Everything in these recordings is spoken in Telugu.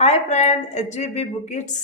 Hi friend, హెచ్జిబి బుకిట్స్.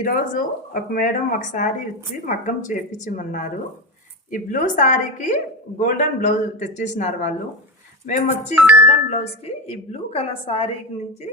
ఈరోజు ఒక మేడం ఒక శారీ ఇచ్చి మగ్గం చేయించమన్నారు. ఈ బ్లూ శారీకి గోల్డెన్ బ్లౌజ్ తెచ్చేసినారు వాళ్ళు. మేము వచ్చి గోల్డెన్ బ్లౌజ్కి ఈ బ్లూ కలర్ శారీ నుంచి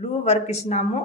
బ్లూ వర్క్ ఇచ్చినాము.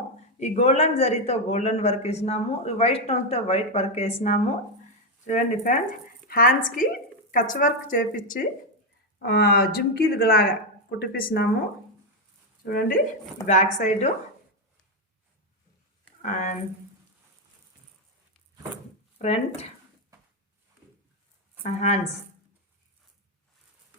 ఈ గోల్డెన్ జరీతో గోల్డెన్ వర్క్ ఇచ్చినాము. ఈ వైట్ స్టోన్తో వైట్ వర్క్ వేసినాము. చూడండి ఫ్రెండ్స్, హ్యాండ్స్కి కచ్ వర్క్ చేపించి జుమ్కీలు లాగా కుట్టిపిస్తున్నాము. చూడండి, back side and front hands.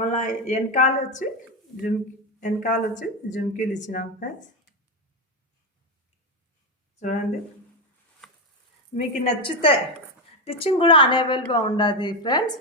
మళ్ళీ వెనకాల వచ్చి జుమ్కీలు ఇచ్చినాం ఫ్రెండ్స్. చూడండి, మీకు నచ్చితే స్టిచ్చింగ్ కూడా అవైలబుల్గా ఉండదు ఫ్రెండ్స్.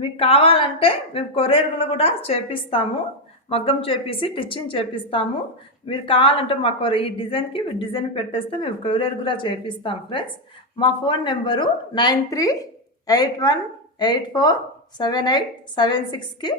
మీకు కావాలంటే మేము కొరియర్లు కూడా చేపిస్తాము. మగ్గం చేపిసి స్టిచ్చింగ్ చేపిస్తాము. మీరు కావాలంటే మాకు ఈ డిజైన్కి డిజైన్ పెట్టేస్తే మేము కొరియర్ కూడా చేపిస్తాం ఫ్రెండ్స్. మా ఫోన్ నెంబరు 9381847876కి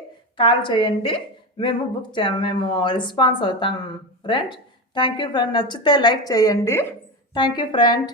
కాల్ చేయండి. మేము రెస్పాన్స్ అవుతాం ఫ్రెండ్. Thank you friend. నచ్చితే లైక్ చేయండి. Thank you friend.